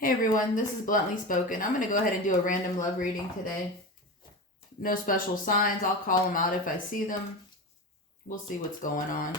Hey everyone, this is Bluntly Spoken. I'm going to go ahead and do a random love reading today. No special signs. I'll call them out if I see them. We'll see what's going on.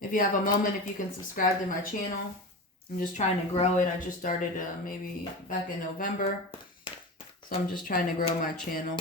If you have a moment, if you can subscribe to my channel. I'm just trying to grow it. I just started maybe back in November. So I'm just trying to grow my channel.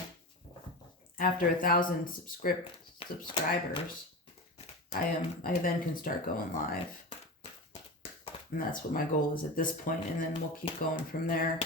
After 1,000 subscribers, I then can start going live. And that's what my goal is at this point, and then we'll keep going from there.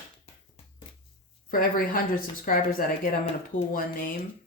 For every 100 subscribers that I get, I'm going to pull one name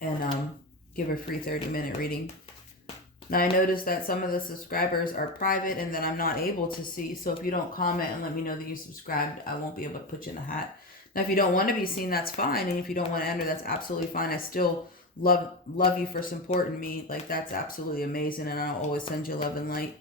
and give a free 30-minute reading. Now, I noticed that some of the subscribers are private and that I'm not able to see. So if you don't comment and let me know that you subscribed, I won't be able to put you in the hat. Now, if you don't want to be seen, that's fine. And if you don't want to enter, that's absolutely fine. I still love you for supporting me. Like, that's absolutely amazing. And I'll always send you love and light.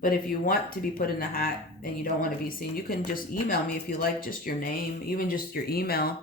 But if you want to be put in the hat and you don't want to be seen, you can just email me if you like, just your name, even just your email,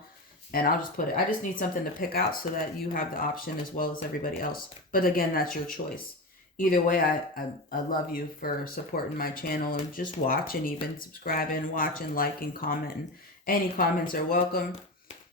and I'll just put it. I just need something to pick out so that you have the option as well as everybody else. But again, that's your choice. Either way, I love you for supporting my channel and just watching, even subscribing, watching, liking, commenting. Any comments are welcome.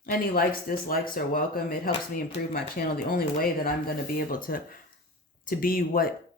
Any likes, dislikes are welcome. It helps me improve my channel. The only way that I'm going to be able to be what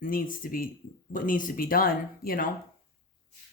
needs to be done, you know,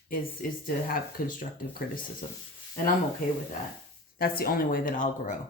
is to have constructive criticism, and I'm okay with that. That's the only way that I'll grow.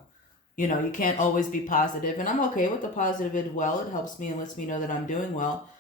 You know, you can't always be positive, and I'm okay with the positive as well. It helps me and lets me know that I'm doing well,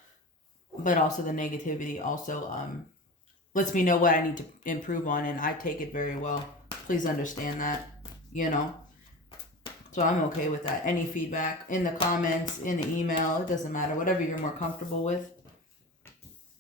but also the negativity also lets me know what I need to improve on, and I take it very well. Please understand that, you know. So I'm okay with that. Any feedback in the comments, in the email, it doesn't matter. Whatever you're more comfortable with.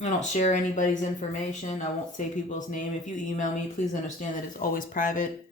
I don't share anybody's information. I won't say people's name. If you email me, please understand that it's always private.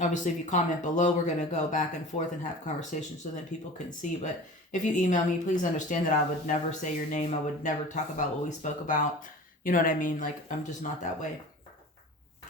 Obviously, if you comment below, we're going to go back and forth and have conversations so that people can see. But if you email me, please understand that I would never say your name. I would never talk about what we spoke about. You know what I mean? Like, I'm just not that way.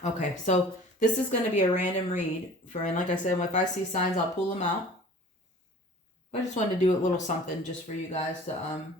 Okay, so this is going to be a random read and like I said, if I see signs, I'll pull them out. I just wanted to do a little something just for you guys to,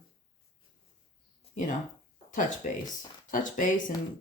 you know, touch base and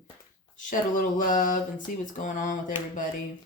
shed a little love and see what's going on with everybody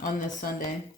on this Sunday.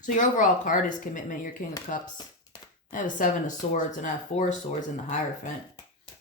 So your overall card is commitment. Your King of Cups. I have a 7 of Swords and I have 4 of Swords in the Hierophant.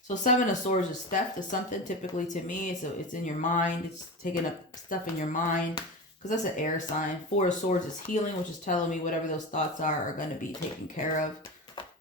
So 7 of Swords is theft of something, typically to me. So it's in your mind. It's taking up stuff in your mind because that's an air sign. 4 of Swords is healing, which is telling me whatever those thoughts are going to be taken care of.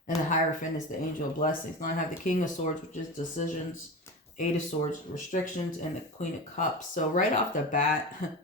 And the Hierophant is the Angel of Blessings. Now I have the King of Swords, which is decisions. 8 of Swords, restrictions, and the Queen of Cups. So right off the bat,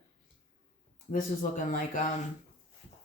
this is looking like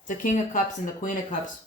the King of Cups and the Queen of Cups.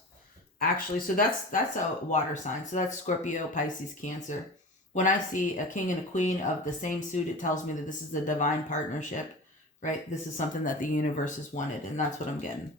Actually, so that's a water sign. So that's Scorpio, Pisces, Cancer. When I see a king and a queen of the same suit, it tells me that this is a divine partnership, right? This is something that the universe has wanted, and that's what I'm getting,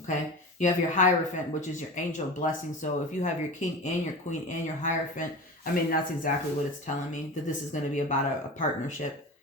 okay? You have your Hierophant, which is your angel blessing. So if you have your king and your queen and your Hierophant, I mean, that's exactly what it's telling me, that this is going to be about a partnership.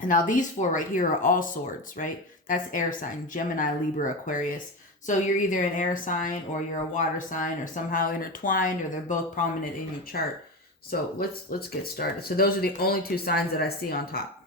And now these 4 right here are all swords, right? That's air sign, Gemini, Libra, Aquarius. So you're either an air sign or you're a water sign or somehow intertwined, or they're both prominent in your chart. So let's get started. So those are the only 2 signs that I see on top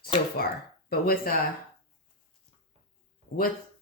so far. But with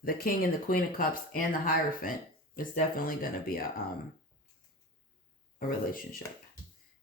the King and the Queen of Cups and the Hierophant, it's definitely going to be a relationship.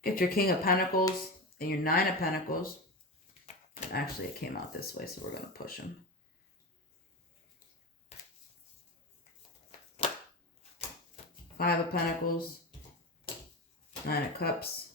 Get your King of Pentacles and your 9 of Pentacles. And actually, it came out this way, so we're going to push them. 5 of Pentacles. 9 of Cups,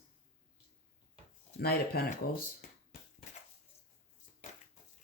Knight of Pentacles,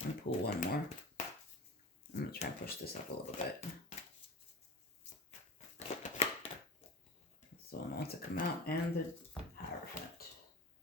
and pull one more. I'm going to try and push this up a little bit. So one wants to come out, and the Hierophant,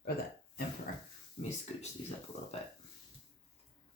or the Emperor. Let me scooch these up a little bit.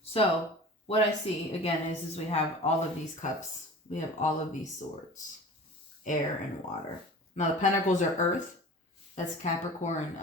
So what I see, again, is we have all of these cups. We have all of these swords, air and water. Now the Pentacles are earth. That's Capricorn,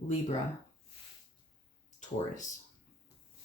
Libra, Taurus.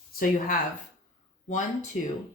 So you have 1, 2,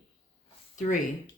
3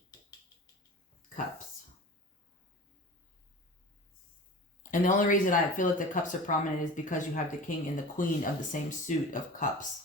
cups. And the only reason I feel like the cups are prominent is because you have the king and the queen of the same suit of cups.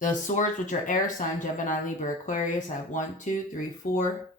The swords, which are air sign, Gemini, Libra, Aquarius, I have 1, 2, 3, 4.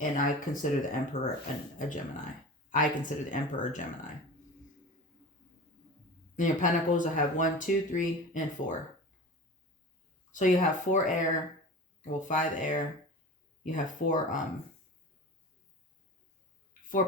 And I consider the Emperor a Gemini. I consider the Emperor a Gemini. In your Pentacles, I have 1, 2, 3, and 4. So you have 4 air, well, 5 air. You have 4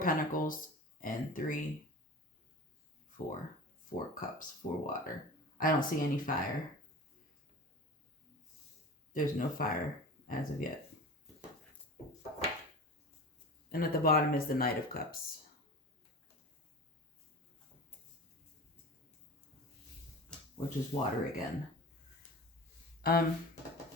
Pentacles and 3, 4. 4 cups, 4 water. I don't see any fire. There's no fire as of yet. And at the bottom is the Knight of Cups. Which is water again.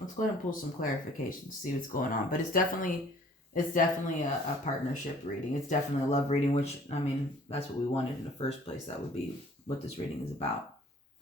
Let's go ahead and pull some clarification to see what's going on. But it's definitely a partnership reading. It's definitely a love reading, which, I mean, that's what we wanted in the first place. That would be what this reading is about.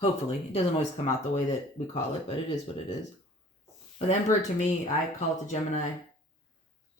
Hopefully. It doesn't always come out the way that we call it, but it is what it is. But the Emperor, to me, I call it the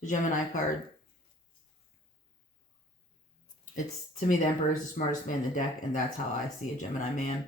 Gemini card. It's, to me, the Emperor is the smartest man in the deck, and that's how I see a Gemini man.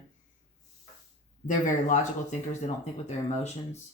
They're very logical thinkers. They don't think with their emotions.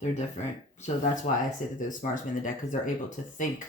They're different. So that's why I say that they're the smartest man in the deck, because they're able to think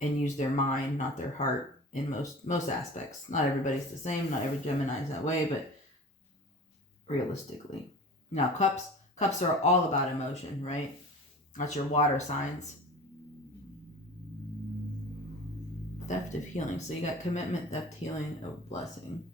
and use their mind, not their heart, in most aspects. Not everybody's the same. Not every Gemini is that way, but realistically. Now, cups are all about emotion, right? That's your water signs. Theft of healing. So you got commitment, theft, healing, or blessing.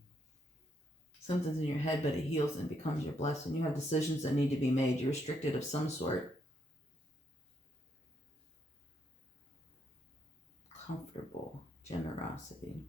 Something's in your head, but it heals and becomes your blessing. You have decisions that need to be made. You're restricted of some sort. Comfortable. Generosity.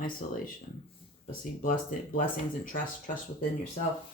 Isolation. But see, blessings and trust within yourself.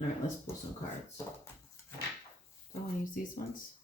All right, let's pull some cards. Do I want to use these ones?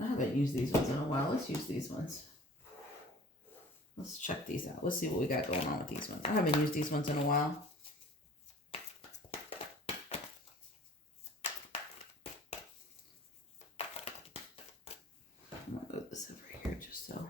I haven't used these ones in a while. Let's use these ones. Let's check these out. Let's see what we got going on with these ones. I haven't used these ones in a while. I'm going to move this over here just so.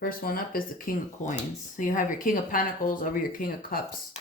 First one up is the King of Coins. So you have your King of Pentacles over your King of Cups.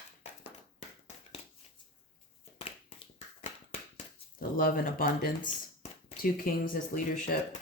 The love and abundance. 2 kings as leadership.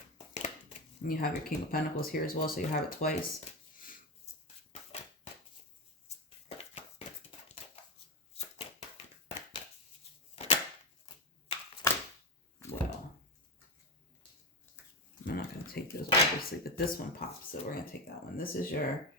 And you have your King of Pentacles here as well, so you have it twice. Well, I'm not going to take those obviously, but this one pops, so we're going to take that one. This is your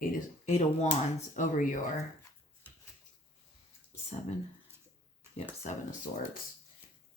Eight of Wands over your 7. Yep, 7 of Swords.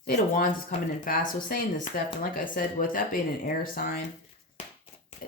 Eight of Wands is coming in fast. So saying this theft, and like I said, with that being an air sign,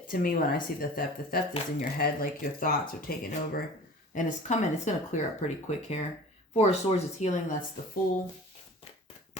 to me when I see the theft is in your head, like your thoughts are taking over. And it's coming, it's going to clear up pretty quick here. 4 of Swords is healing, that's the Fool.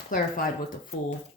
Clarified with the Fool.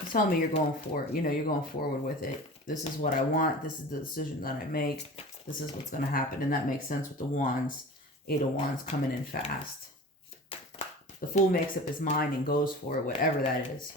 It's telling me you're going for it. You know, you're going forward with it. This is what I want. This is the decision that I make. This is what's going to happen. And that makes sense with the Wands. 8 of Wands coming in fast. The Fool makes up his mind and goes for it, whatever that is.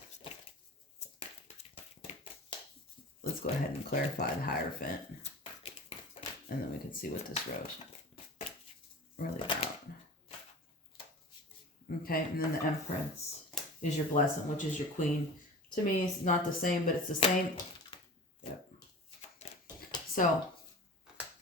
Let's go ahead and clarify the Hierophant. And then we can see what this rose really about. Okay, and then the Empress is your blessing, which is your queen. To me, it's not the same, but it's the same. Yep. So,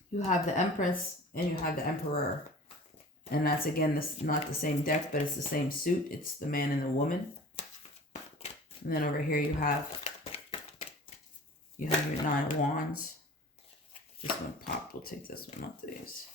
you have the Empress and you have the Emperor. And that's, again, this not the same deck, but it's the same suit. It's the man and the woman. And then over here you have your 9 of Wands. This one popped. We'll take this one, not these.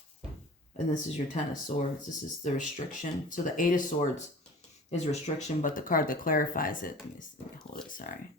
And this is your 10 of Swords. This is the restriction. So the 8 of Swords is restriction, but the card that clarifies it, let me hold it, sorry.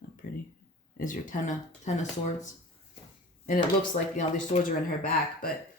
Not pretty. Is your 10 of Swords. And it looks like, you know, these swords are in her back, but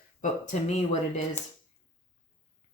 to me, what it is,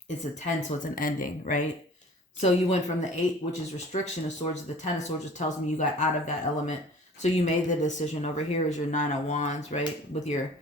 it's a 10, so it's an ending, right? So you went from the 8, which is restriction of Swords, to the 10 of Swords, which tells me you got out of that element. So you made the decision. Over here is your 9 of Wands, right? With your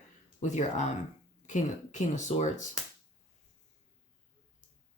King of Swords.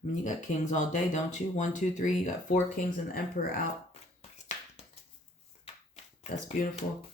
I mean, you got kings all day, don't you? 1, 2, 3. You got 4 kings and the Emperor out. That's beautiful.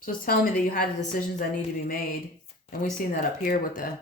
So it's telling me that you had the decisions that need to be made. And we've seen that up here with the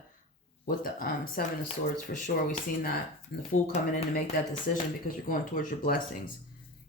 Seven of Swords for sure. We've seen that. And the Fool coming in to make that decision because you're going towards your blessings.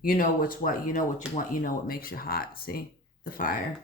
You know what's what. You know what you want. You know what makes you hot. See? The fire.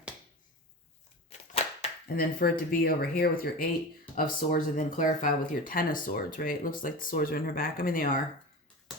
And then for it to be over here with your 8 of Swords and then clarify with your 10 of Swords, right? It looks like the swords are in her back. I mean, they are.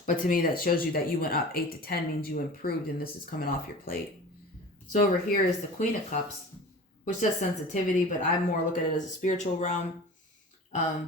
But to me, that shows you that you went up 8 to 10 means you improved and this is coming off your plate. So over here is the Queen of Cups, which says sensitivity, but I more look at it as a spiritual realm.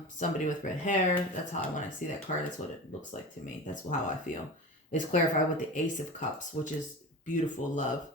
Somebody with red hair. That's how when I see that card, that's what it looks like to me. That's how I feel. It's clarified with the Ace of Cups, which is beautiful love.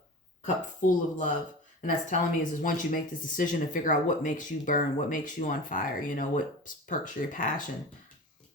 Cup full of love. And that's telling me is once you make this decision to figure out what makes you burn, what makes you on fire, you know, what perks your passion,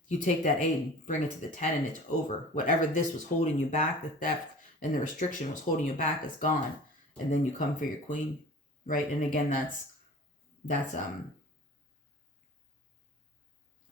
you take that 8 and bring it to the 10 and it's over. Whatever this was holding you back, the theft and the restriction was holding you back is gone. And then you come for your queen, right? And again, that's an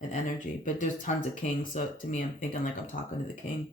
energy. But there's tons of kings. So to me, I'm thinking like I'm talking to the king.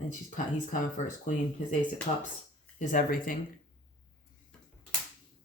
And he's coming for his queen, his Ace of Cups, his everything.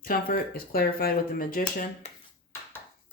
Comfort is clarified with the Magician.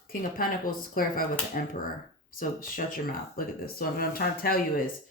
King of Pentacles is clarified with the Emperor. So shut your mouth. Look at this. So what I'm trying to tell you is,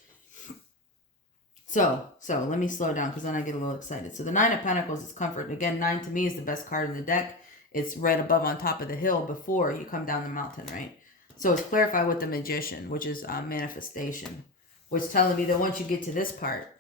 so let me slow down because then I get a little excited. So the 9 of Pentacles is comfort. Again, 9 to me is the best card in the deck. It's right above on top of the hill before you come down the mountain, right? So it's clarified with the Magician, which is manifestation. Which is telling me that once you get to this part,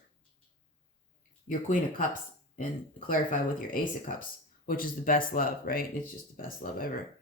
your Queen of Cups and clarify with your Ace of Cups, which is the best love, right? It's just the best love ever.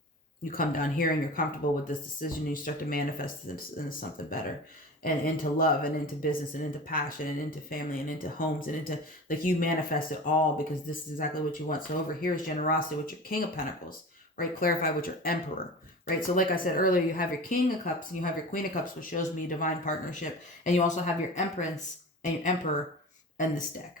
You come down here and you're comfortable with this decision and you start to manifest this into something better and into love and into business and into passion and into family and into homes and into, like, you manifest it all because this is exactly what you want. So over here is generosity with your King of Pentacles, right? Clarify with your Emperor, right? So like I said earlier, you have your King of Cups and you have your Queen of Cups, which shows me divine partnership. And you also have your Empress and your Emperor and this deck.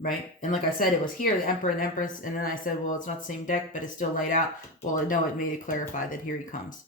Right? And like I said, it was here, the Emperor and Empress, and then I said, well, it's not the same deck, but it's still laid out. Well, no, it made it clarify that here he comes.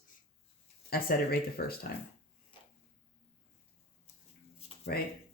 I said it right the first time. Right?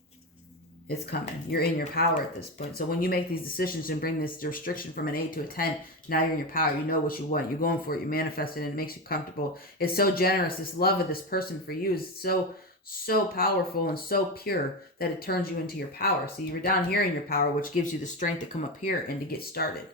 It's coming. You're in your power at this point. So when you make these decisions and bring this restriction from an 8 to a 10, now you're in your power. You know what you want. You're going for it. You manifest it, and it makes you comfortable. It's so generous. This love of this person for you is so powerful and so pure that it turns you into your power. So you're down here in your power, which gives you the strength to come up here and to get started.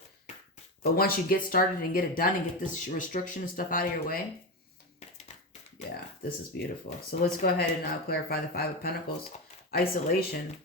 But once you get started and get it done and get this restriction and stuff out of your way, yeah, this is beautiful. So let's go ahead and now clarify the 5 of Pentacles. Isolation.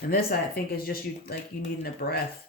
And this, I think, is just you needing a breath.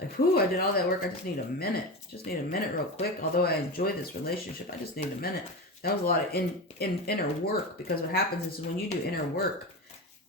Like, whew, I did all that work. I just need a minute. Just need a minute real quick. Although I enjoy this relationship, I just need a minute. That was a lot of inner work, because what happens is when you do inner work,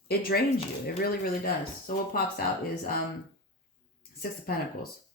it drains you. It really, really does. So what pops out is 6 of Pentacles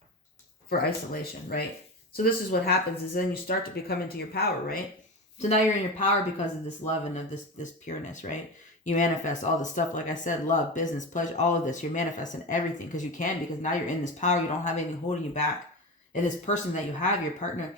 for isolation, right? So this is what happens is then you start to become into your power, right? So now you're in your power because of this love and of this pureness, right? You manifest all the stuff, like I said, love, business, pleasure, all of this. You're manifesting everything because you can, because now you're in this power. You don't have anything holding you back. And this person that you have, your partner,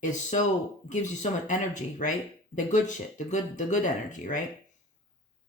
gives you so much energy, right? The good shit, the good energy, right?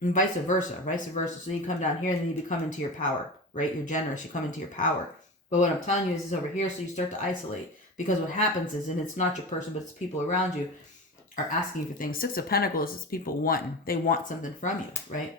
And vice versa. So you come down here and then you become into your power, right? You're generous, you come into your power. But what I'm telling you is over here, so you start to isolate, because what happens is, and it's not your person, but it's people around you are asking you for things. 6 of Pentacles is people wanting. They want something from you, right?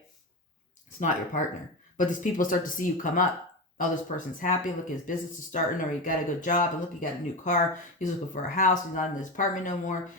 It's not your partner. But these people start to see you come up. Oh, this person's happy. Look, his business is starting, or he got a good job, and look, he got a new car. He's looking for a house. He's not in his apartment no more.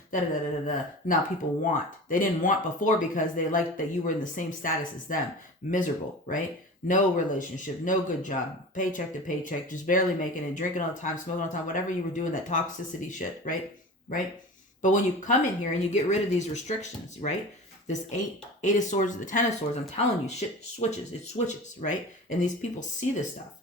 Now people want. They didn't want before because they liked that you were in the same status as them. Miserable, right? No relationship, no good job, paycheck to paycheck, just barely making it, drinking all the time, smoking all the time, whatever you were doing, that toxicity shit, right? But when you come in here and you get rid of these restrictions, right? This 8 of Swords, the 10 of Swords, I'm telling you, shit switches. It switches, right? And these people see this stuff.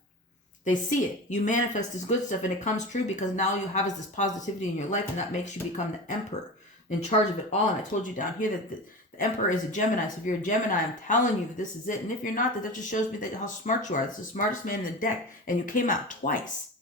They see it. You manifest this good stuff and it comes true because now you have this positivity in your life, and that makes you become the Emperor. in charge of it all. And I told you down here that the Emperor is a Gemini. So if you're a Gemini, I'm telling you that this is it. And if you're not, that just shows me that how smart you are. It's the smartest man in the deck. And you came out twice.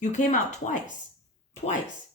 You came out twice. Twice.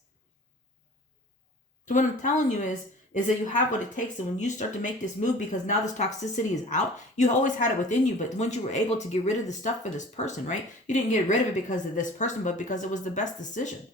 So what I'm telling you is that you have what it takes. And when you start to make this move, because now this toxicity is out, you always had it within you. But once you were able to get rid of the stuff for this person, right? You didn't get rid of it because of this person, but because it was the best decision.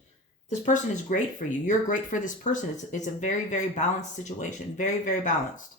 This person is great for you. You're great for this person. It's a very, very balanced situation. Very, very balanced.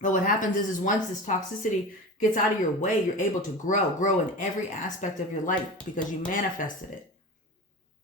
But what happens is once this toxicity gets out of your way, you're able to grow in every aspect of your life because you manifested it.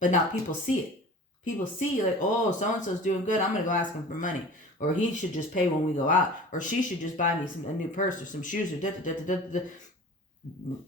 But now people see it. People see like, oh, so-and-so's doing good. I'm going to go ask him for money. Or he should just pay when we go out. Or she should just buy me a new purse or some shoes or da-da-da-da-da-da.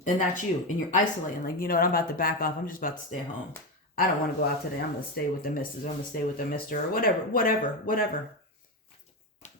And that's you. And you're isolating. Like, you know what? I'm about to back off. I'm just about to stay home. I don't want to go out today. I'm going to stay with the missus. I'm going to stay with the mister or whatever.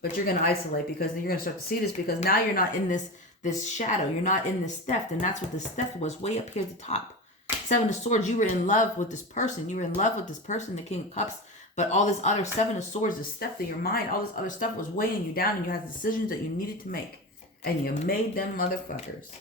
But you're going to isolate because you're going to start to see this because now you're not in this shadow. You're not in this theft. And that's what this theft was way up here at the top. Seven of Swords, you were in love with this person. You were in love with this person, the King of Cups. But all this other Seven of Swords, this stuff in your mind, all this other stuff was weighing you down and you had decisions that you needed to make. And you made them motherfuckers.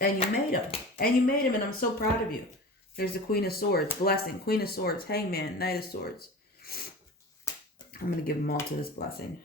And you made them. And I'm so proud of you. There's the Queen of Swords, blessing, Queen of Swords, Hangman, Knight of Swords. I'm going to give them all to this blessing.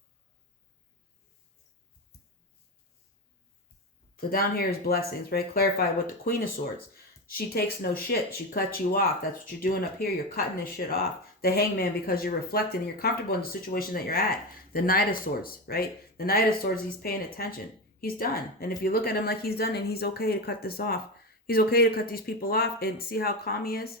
So down here is blessings, right? Clarify what the Queen of Swords. She takes no shit. She cuts you off. That's what you're doing up here. You're cutting this shit off. The Hangman, because you're reflecting and you're comfortable in the situation that you're at. The Knight of Swords, right? The Knight of Swords, he's paying attention. He's done. And if you look at him like he's done and he's okay to cut this off. He's okay to cut these people off and see how calm he is.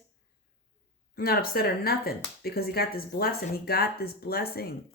I'm not upset or nothing because he got this blessing. He got this blessing.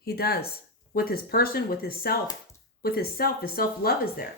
He does. With his person, with his self. With his self-love is there.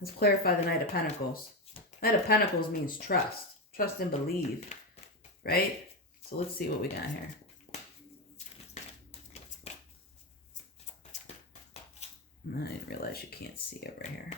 Let's clarify the Knight of Pentacles. Knight of Pentacles means trust. Trust and believe. Right? So let's see what we got here. I didn't realize you can't see it right here.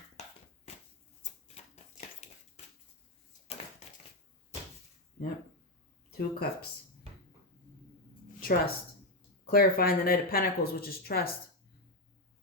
Yep. Two of Cups. Trust. Clarifying the Knight of Pentacles, which is trust.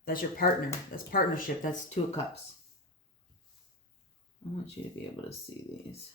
That's your partner. That's partnership. That's Two of Cups. I want you to be able to see these.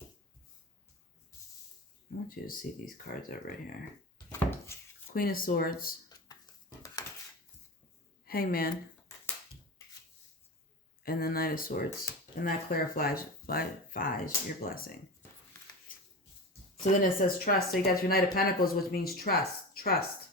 I want you to see these cards out right here. Queen of Swords. Hangman. And the Knight of Swords. And that clarifies your blessing. So then it says trust. So you got your Knight of Pentacles, which means trust. Trust.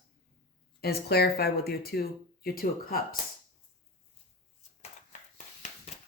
And it's clarified with your two of Cups.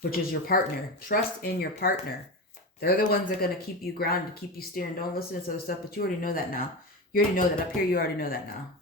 Which is your partner. Trust in your partner. They're the ones that are going to keep you grounded, keep you steering. Don't listen to this other stuff, but you already know that now. You already know that. Up here, you already know that now.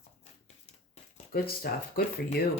Good stuff. Good for you.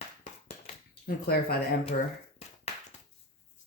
I'm going to clarify the Emperor.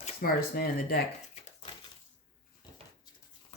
Smartest man in the deck.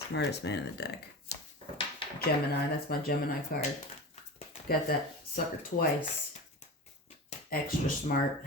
Smartest man in the deck. Gemini. That's my Gemini card. Got that sucker twice. Extra smart.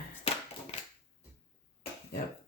Yep.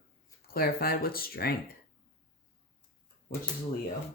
Clarified with Strength. Which is Leo.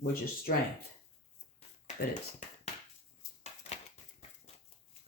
Which is strength. But it's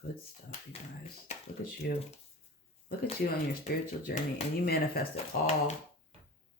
good stuff, you guys. Look at you. Look at you on your spiritual journey. And you manifest it all.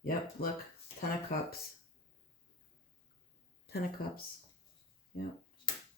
Yep, look. 10 of Cups. 10 of Cups. Yep.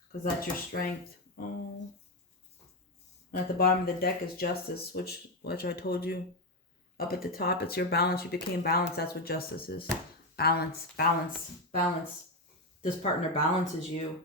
Because that's your strength. Oh. And at the bottom of the deck is Justice, which I told you. Up at the top, it's your balance. You became balanced. That's what Justice is. Balance, balance, balance. This partner balances you.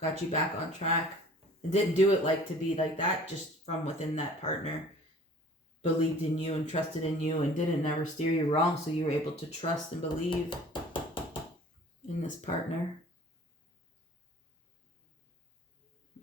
Got you back on track. And didn't do it like to be like that, just from within that partner. Believed in you and trusted in you and didn't never steer you wrong, so you were able to trust and believe in this partner.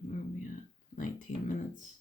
Where are we at? 19 minutes.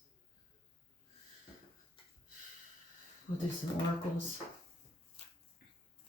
We'll do some oracles.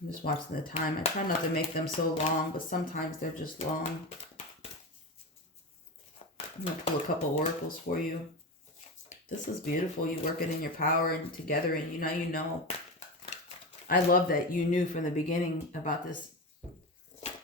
I'm just watching the time. I try not to make them so long, but sometimes they're just long. I'm going to pull a couple oracles for you. This is beautiful. You working in your power and together, and you know. I love that you knew from the beginning about this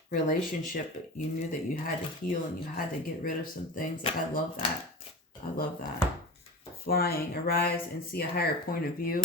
relationship. But you knew that you had to heal and you had to get rid of some things. Like, I love that. I love that. Flying, arise and see a higher point of view.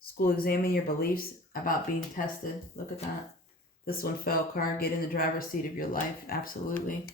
School, examine your beliefs about being tested. Look at that. This one fell. Car, get in the driver's seat of your life. Absolutely.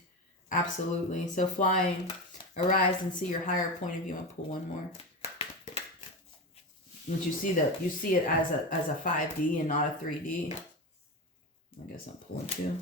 Absolutely. So flying, arise and see your higher point of view, and pull one more. But you see that you see it as a 5D and not a 3D. I guess I'm pulling two.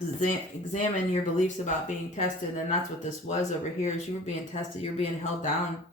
Examine your beliefs about being tested, and that's what this was over here. Is you were being tested, you're being held down,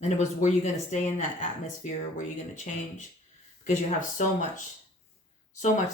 and it was, were you going to stay in that atmosphere, or were you going to change? Because you have so much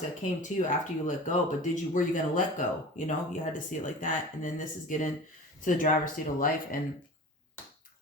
that came to you after you let go. But were you going to let go? You know, you had to see it like that. And then this is getting to the driver's seat of life, and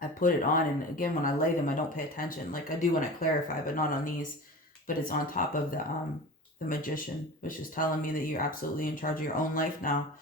I put it on, and again, when I lay them, I don't pay attention. Like I do when I clarify, but not on these. But it's on top of the Magician, which is telling me that you're absolutely in charge of your own life now.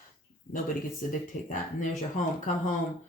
Nobody gets to dictate that. And there's your home. Come home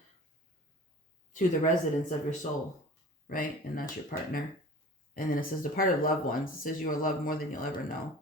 to the residence of your soul, right? And that's your partner. And then it says departed loved ones. It says you are loved more than you'll ever know.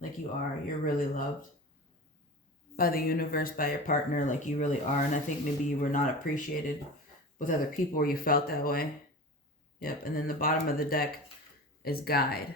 Like you are. You're really loved by the universe, by your partner, like you really are. And I think maybe you were not appreciated with other people, or you felt that way. Yep. And then the bottom of the deck is guide.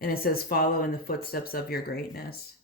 And it says follow in the footsteps of your greatness.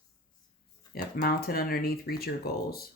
Yep. Mountain underneath, reach your goals.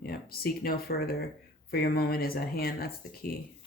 Yep. Seek no further, for your moment is at hand. That's the key.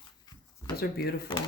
Those are beautiful.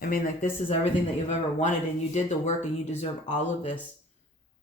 I mean, like, this is everything that you've ever wanted, and you did the work, and you deserve all of this.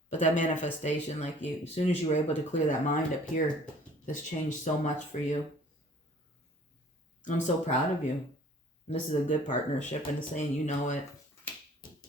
But that manifestation, like, as soon as you were able to clear that mind up here, this changed so much for you. I'm so proud of you. And this is a good partnership, and it's saying you know it.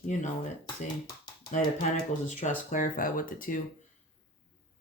You know it. See, Knight of Pentacles is trust. Clarify what the Two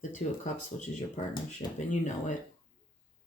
of Cups, which is your partnership, and you know it,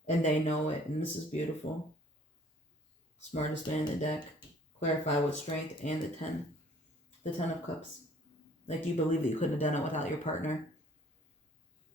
and they know it, and this is beautiful. Smartest man in the deck. Clarify what strength, and the Ten of Cups. Like, you believe that you couldn't have done it without your partner.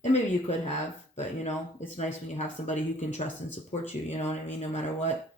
And maybe you could have, but, you know, it's nice when you have somebody who can trust and support you, you know what I mean, no matter what.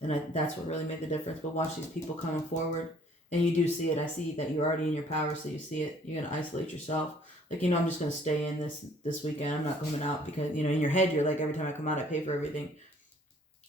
And that's what really made the difference. But watch these people coming forward, and you do see it. I see that you're already in your power, so you see it. You're going to isolate yourself. Like, you know, I'm just going to stay in this weekend. I'm not coming out because, you know, in your head, you're like, every time I come out, I pay for everything.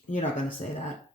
You're not going to say that.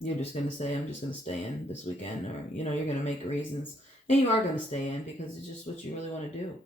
You're just going to say, I'm just going to stay in this weekend, or, you know, you're going to make reasons. And you are going to stay in because it's just what you really want to do,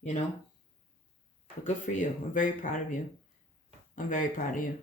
you know? But good for you. I'm very proud of you. I'm very proud of you.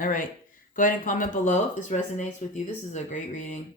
All right. Go ahead and comment below if this resonates with you. This is a great reading.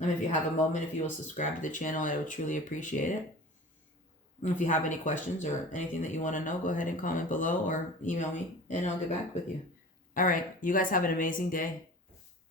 And if you have a moment, if you will subscribe to the channel, I would truly appreciate it. And if you have any questions or anything that you want to know, go ahead and comment below or email me, and I'll get back with you. All right. You guys have an amazing day.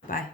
Bye.